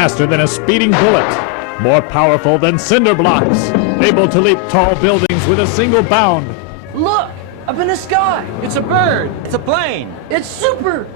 faster than a speeding bullet, more powerful than cinder blocks, able to leap tall buildings with a single bound. Look! Up in the sky! It's a bird. It's a plane. It's super!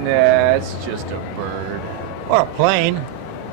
Nah, it's just a bird. Or a plane.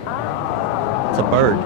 It's a bird.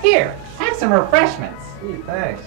Here, have some refreshments. Gee, thanks.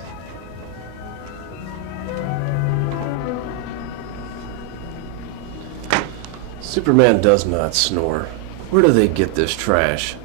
Superman does not snore. Where do they get this trash?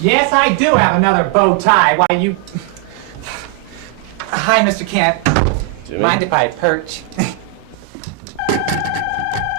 Yes, I do have another bow tie. Why, you... Hi, Mr. Kent. Jimmy? Mind if I perch?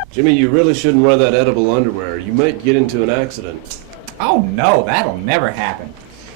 Jimmy, you really shouldn't wear that edible underwear. You might get into an accident. Oh, no, that'll never happen.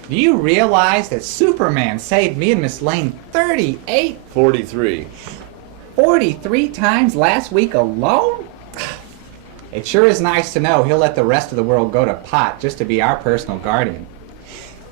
Do you realize that Superman saved me and Miss Lane 43. 43 times last week alone? It sure is nice to know he'll let the rest of the world go to pot just to be our personal guardian.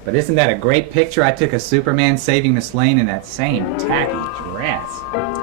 But isn't that a great picture I took of Superman saving Miss Lane in that same tacky dress?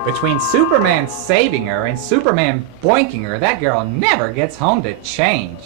Between Superman saving her and Superman boinking her, that girl never gets home to change.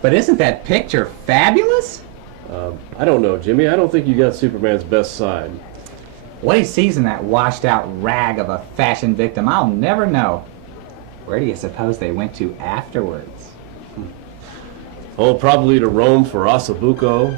But isn't that picture fabulous? I don't know, Jimmy. I don't think you got Superman's best side. What he sees in that washed out rag of a fashion victim, I'll never know. Where do you suppose they went to afterwards? Oh, probably to Rome for Ossobuco,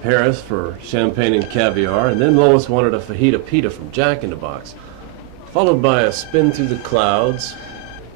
Paris for champagne and caviar, and then Lois wanted a fajita pita from Jack in the Box, followed by a spin through the clouds,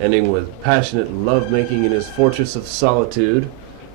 ending with passionate lovemaking in his fortress of solitude,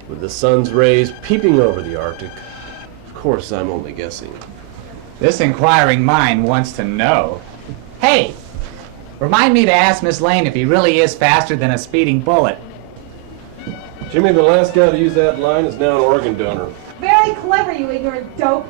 with the sun's rays peeping over the Arctic. Of course, I'm only guessing. This inquiring mind wants to know. Hey, remind me to ask Miss Lane if he really is faster than a speeding bullet. Jimmy, the last guy to use that line is now an organ donor. Very clever, you ignorant dope.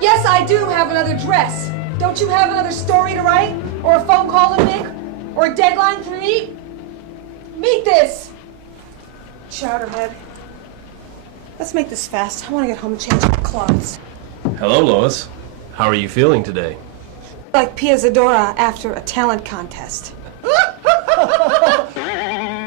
Yes, I do have another dress. Don't you have another story to write? Or a phone call to make? Or a deadline to meet? Meet this! Chowderhead. Let's make this fast. I want to get home and change my clothes. Hello, Lois. How are you feeling today? Like Pia Zadora after a talent contest.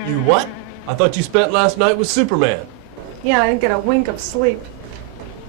You what? I thought you spent last night with Superman. Yeah, I didn't get a wink of sleep.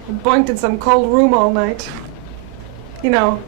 I boinked in some cold room all night. You know,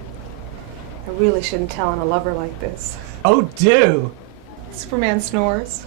I really shouldn't tell on a lover like this. Oh, do! Superman snores.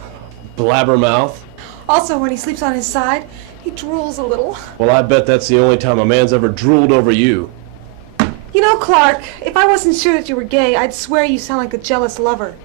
Blabbermouth. Also, when he sleeps on his side, he drools a little. Well, I bet that's the only time a man's ever drooled over you. You know, Clark, if I wasn't sure that you were gay, I'd swear you sound like a jealous lover.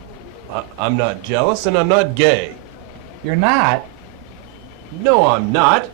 I'm not jealous, and I'm not gay. You're not? No, I'm not.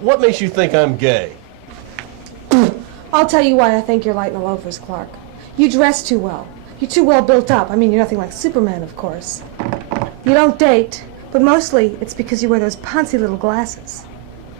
What makes you think I'm gay? I'll tell you why I think you're light in the loafers, Clark. You dress too well. You're too well built up. I mean, you're nothing like Superman, of course. You don't date, but mostly it's because you wear those poncy little glasses.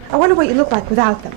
I wonder what you look like without them.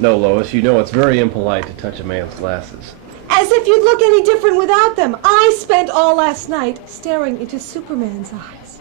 No, Lois, you know it's very impolite to touch a man's glasses. As if you'd look any different without them. I spent all last night staring into Superman's eyes.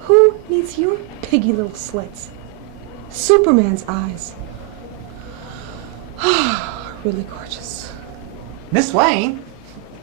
Who needs your piggy little slits? Superman's eyes. Really gorgeous. Miss Lane?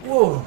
Whoa.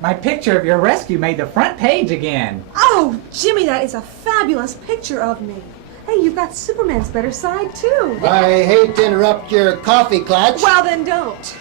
My picture of your rescue made the front page again. Oh, Jimmy, that is a fabulous picture of me. Hey, you've got Superman's better side, too. I hate to interrupt your coffee clutch. Well, then don't.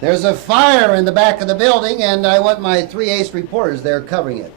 There's a fire in the back of the building, and I want my 3 ace reporters there covering it.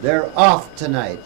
They're off tonight,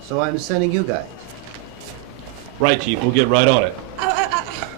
so I'm sending you guys. Right, Chief, we'll get right on it.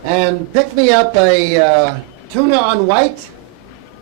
And pick me up a tuna on white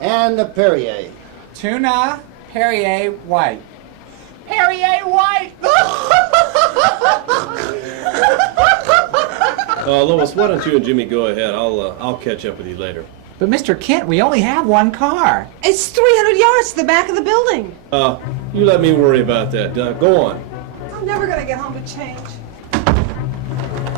and a Perrier. Tuna, Perrier, white. Perrier, white! Lois, why don't you and Jimmy go ahead? I'll catch up with you later. But Mr. Kent, we only have one car. It's 300 yards to the back of the building. You let me worry about that. Go on. I'm never going to get home to change.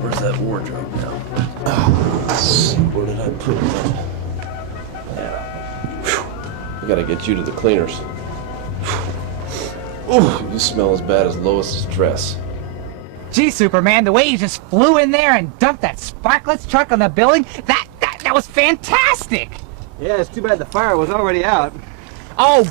Where's that wardrobe now? Where did I put it? Yeah. Whew. I gotta get you to the cleaners. Ooh, you smell as bad as Lois's dress. Gee, Superman, the way you just flew in there and dumped that sparklets truck on the building, that was fantastic! Yeah, it's too bad the fire was already out. Oh,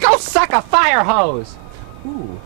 go suck a fire hose. Ooh.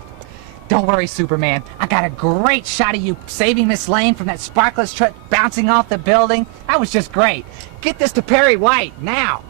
Don't worry, Superman. I got a great shot of you saving Miss Lane from that sparkless truck bouncing off the building. That was just great. Get this to Perry White, now.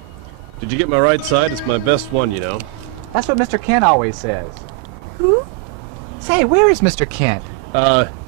Did you get my right side? It's my best one, you know. That's what Mr. Kent always says. Who? Say, where is Mr. Kent?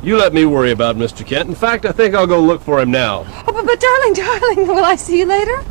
You let me worry about Mr. Kent. In fact, I think I'll go look for him now. Oh, but darling, will I see you later?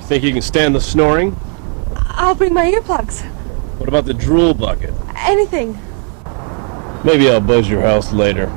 You think you can stand the snoring? I'll bring my earplugs. What about the drool bucket? Anything. Maybe I'll buzz your house later.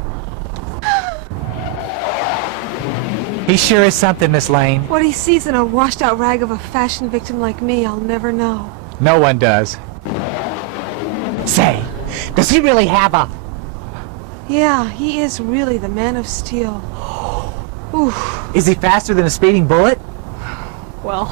He sure is something, Miss Lane. What he sees in a washed-out rag of a fashion victim like me, I'll never know. No one does. Say, does he really have a... Yeah, he is really the Man of Steel. Oof. Is he faster than a speeding bullet? Well,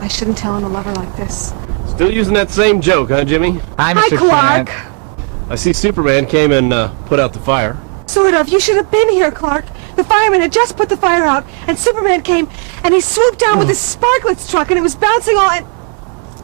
I shouldn't tell him a lover like this. Still using that same joke, huh, Jimmy? Hi, Hi, Mr. Clark. Kent. I see Superman came and put out the fire. Sort of. You should have been here, Clark. The fireman had just put the fire out, and Superman came, and he swooped down with his sparklets truck, and it was bouncing all... And...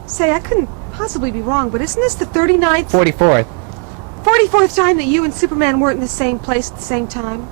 Say, I couldn't possibly be wrong, but isn't this the 39th... 44th. 44th time that you and Superman weren't in the same place at the same time?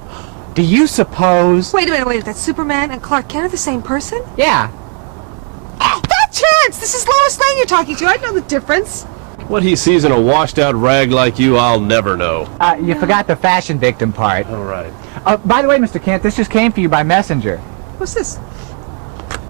Do you suppose... Wait a minute, that's Superman and Clark Kent are the same person? Yeah. Oh, that chance! This is Lois Lane you're talking to. I know the difference. What he sees in a washed-out rag like you, I'll never know. You forgot the fashion victim part. All right. By the way, Mr. Kent, this just came for you by messenger. What's this?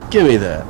Give me that.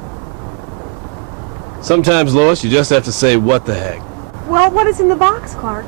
Sometimes, Lois, you just have to say, what the heck? Well, what is in the box, Clark?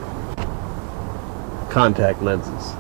Contact lenses.